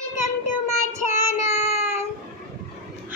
Welcome to my channel.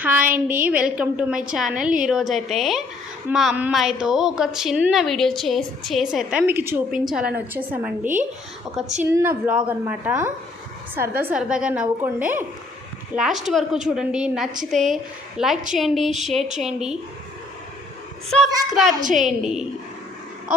Hi అండి, welcome to my channel. ఈరోజైతే మా అమ్మాయితో ఒక చిన్న వీడియో చేసి అయితే మీకు చూపించాలని వచ్చేసామండి. ఒక చిన్న వ్లాగ్ అనమాట. సరదాగా నవ్వుకోండి, లాస్ట్ వరకు చూడండి. నచ్చితే లైక్ చేయండి, షేర్ చేయండి, సబ్స్క్రైబ్ చేయండి.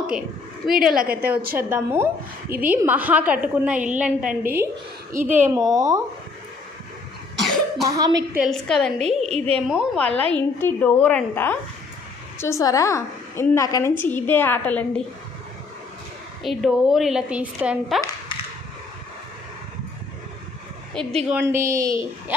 ఓకే, వీడియోలకైతే వచ్చేద్దాము. ఇది మహా కట్టుకున్న ఇల్లు అంటండి. ఇదేమో మహా మీకు తెలుసు కదండి, ఇదేమో వాళ్ళ ఇంటి డోర్ అంట. చూసారా, ఇందాక నుంచి ఇదే ఆటలండి. ఈ డోర్ ఇలా తీస్తే అంట, ఇదిగోండి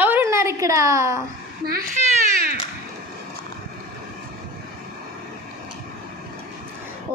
ఎవరున్నారు ఇక్కడ.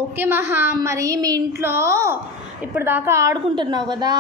ఓకే మహా, మరి మీ ఇంట్లో ఇప్పుడు దాకా ఆడుకుంటున్నావు కదా,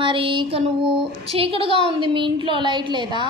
మరి ఇక నువ్వు చీకటిగా ఉంది, మీ ఇంట్లో లైట్ లేదా?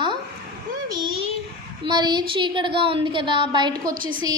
మరి చీకటిగా ఉంది కదా, బయటకు వచ్చేసి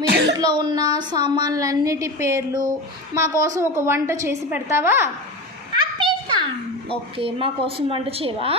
మీ ఇంట్లో ఉన్న సామాన్లన్నిటి పేర్లు మా కోసం ఒక వంట చేసి పెడతావా? ఓకే, మా కోసం వంట చేయవా?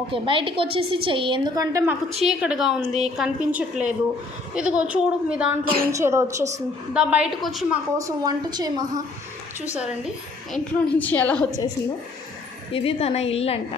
ఓకే, బయటకు వచ్చేసి చెయ్యి, ఎందుకంటే మాకు చీకటిగా ఉంది, కనిపించట్లేదు. ఇదిగో చూడు, మీ దాంట్లో నుంచి ఏదో వచ్చేసింది. బయటకు వచ్చి మా కోసం వంట చేయి మహా. చూసారండి ఇంట్లో నుంచి ఎలా వచ్చేసిందో. ఇది తన ఇల్లు అంట.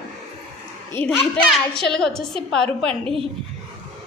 ఇదైతే యాక్చువల్గా వచ్చేసి పరుపు అండి.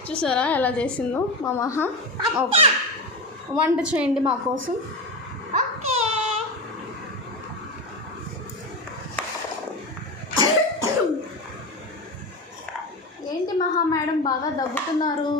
చూసారా ఎలా చేసిందో మా మహా. ఓకే, వంట చేయండి మా కోసం. ఏంటి మహా మేడం బాగా దగ్గుతున్నారు?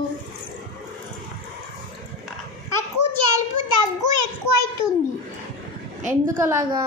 నాకు జలుబు దగ్గు ఎక్కువ అవుతుంది. ఎందుకు అలాగా?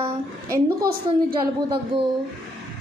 ఎందుకు వస్తుంది జలుబు దగ్గు?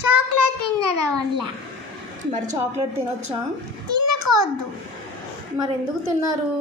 చాక్లెట్ తినడం వల్ల. మరి చాక్లెట్ తినొచ్చా? తినకూడదు. మరి ఎందుకు తిన్నారు?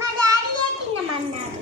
మా డాడీయే తినమన్నారు.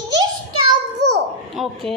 ఇది స్టవ్. ఓకే,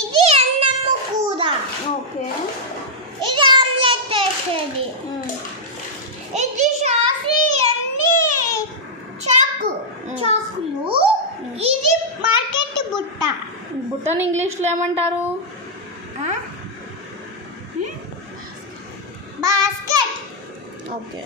ఇది అన్నము కూర. ఓకే, ఇది ఆమ్లెట్ వేసేది. ఇది సాసి అన్ని చాకులు. ఇది మార్కెట్ బుట్ట. బుట్టని ఇంగ్లీష్లో ఏమంటారు? బాస్కెట్. ఓకే,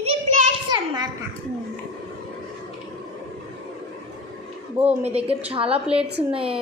ఇది ప్లేట్స్ అన్నమాట. బో, మీ దగ్గర చాలా ప్లేట్స్ ఉన్నాయి.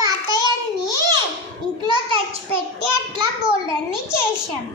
పాతయన్ని ఇంట్లో తెచ్చిపెట్టి అట్లా బోల్డర్ని చేసాం.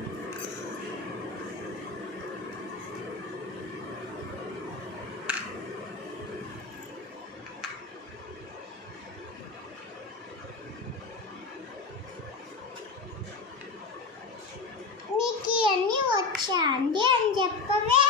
మీకు ఇవన్నీ వచ్చా అండి అని చెప్పవే.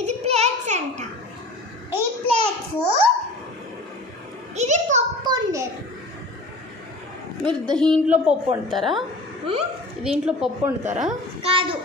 ఇది ప్లేట్స్ అంట. ఈ ప్లేట్స్, ఇది పప్పు ఉండేది. మీరు దీంట్లో పప్పు వండుతారా? దీంట్లో పప్పు వండుతారా? కాదు,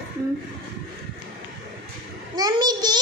మేము ఇది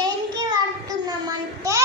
దేనికి వాడుతున్నామంటే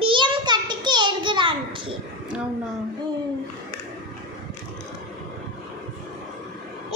బియ్యం కట్టికి ఎరగడానికి. అవునా?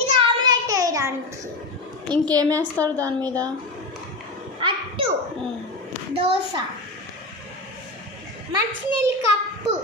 ఇది ఆమ్లెట్ వేయడానికి. ఇంకేమేస్తారు దాని మీద? అట్టు, దోశ, మంచినీళ్ళు కప్పు.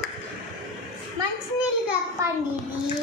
మంచినీళ్ళు కప్పు అండి ఇది.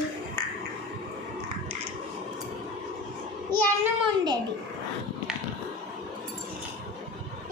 ఈ అన్నం ఉండేది.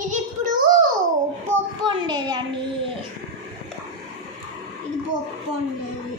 ఇది ఇప్పుడు పప్పు ఉండేది అండి. ఇది పప్పు ఉండేది.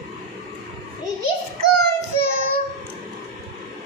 ఇది స్కూన్స్.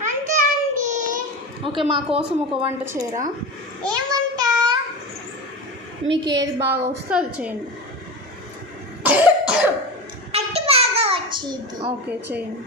అంతే అండి. ఓకే, మా కోసం ఒక వంట చేయరా? ఏం వంట? మీకు ఏది బాగా వస్తే అది చేయండి. అట్టు బాగా వచ్చింది. ఓకే, చేయండి.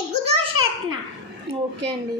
ఎగ్గు దోశ ఎట్లా? ఓకే అండి.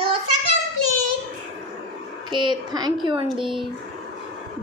Dosa complete. Okay, thank you అండి.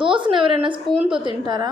దోశను ఎవరైనా స్పూన్తో తింటారా?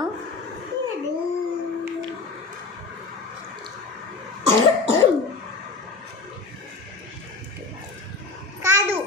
కాదు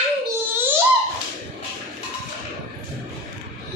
అండి,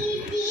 ఇది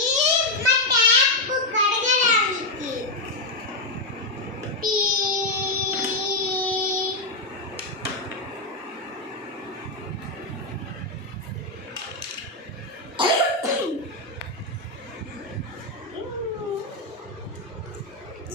మా ట్యాప్ కడగడానికి.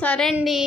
సరే అండి,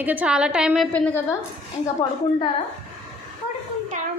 ఇంకా చాలా టైం అయిపోయింది కదా, ఇంకా పడుకుంటారా? పడుకుంటాం.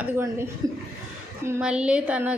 అదిగోండి, మళ్ళీ తన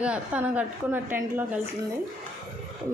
కట్టుకున్న టెంట్లోకి వెళ్తుంది.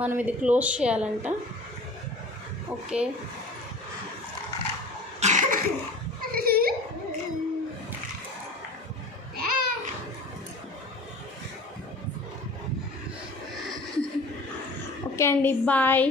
మనం ఇది క్లోజ్ చేయాలంట. ఓకే, ఓకే అండి, బాయ్.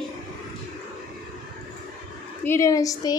వీడియో నచ్చితే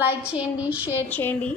లైక్ చేయండి, షేర్ చేయండి.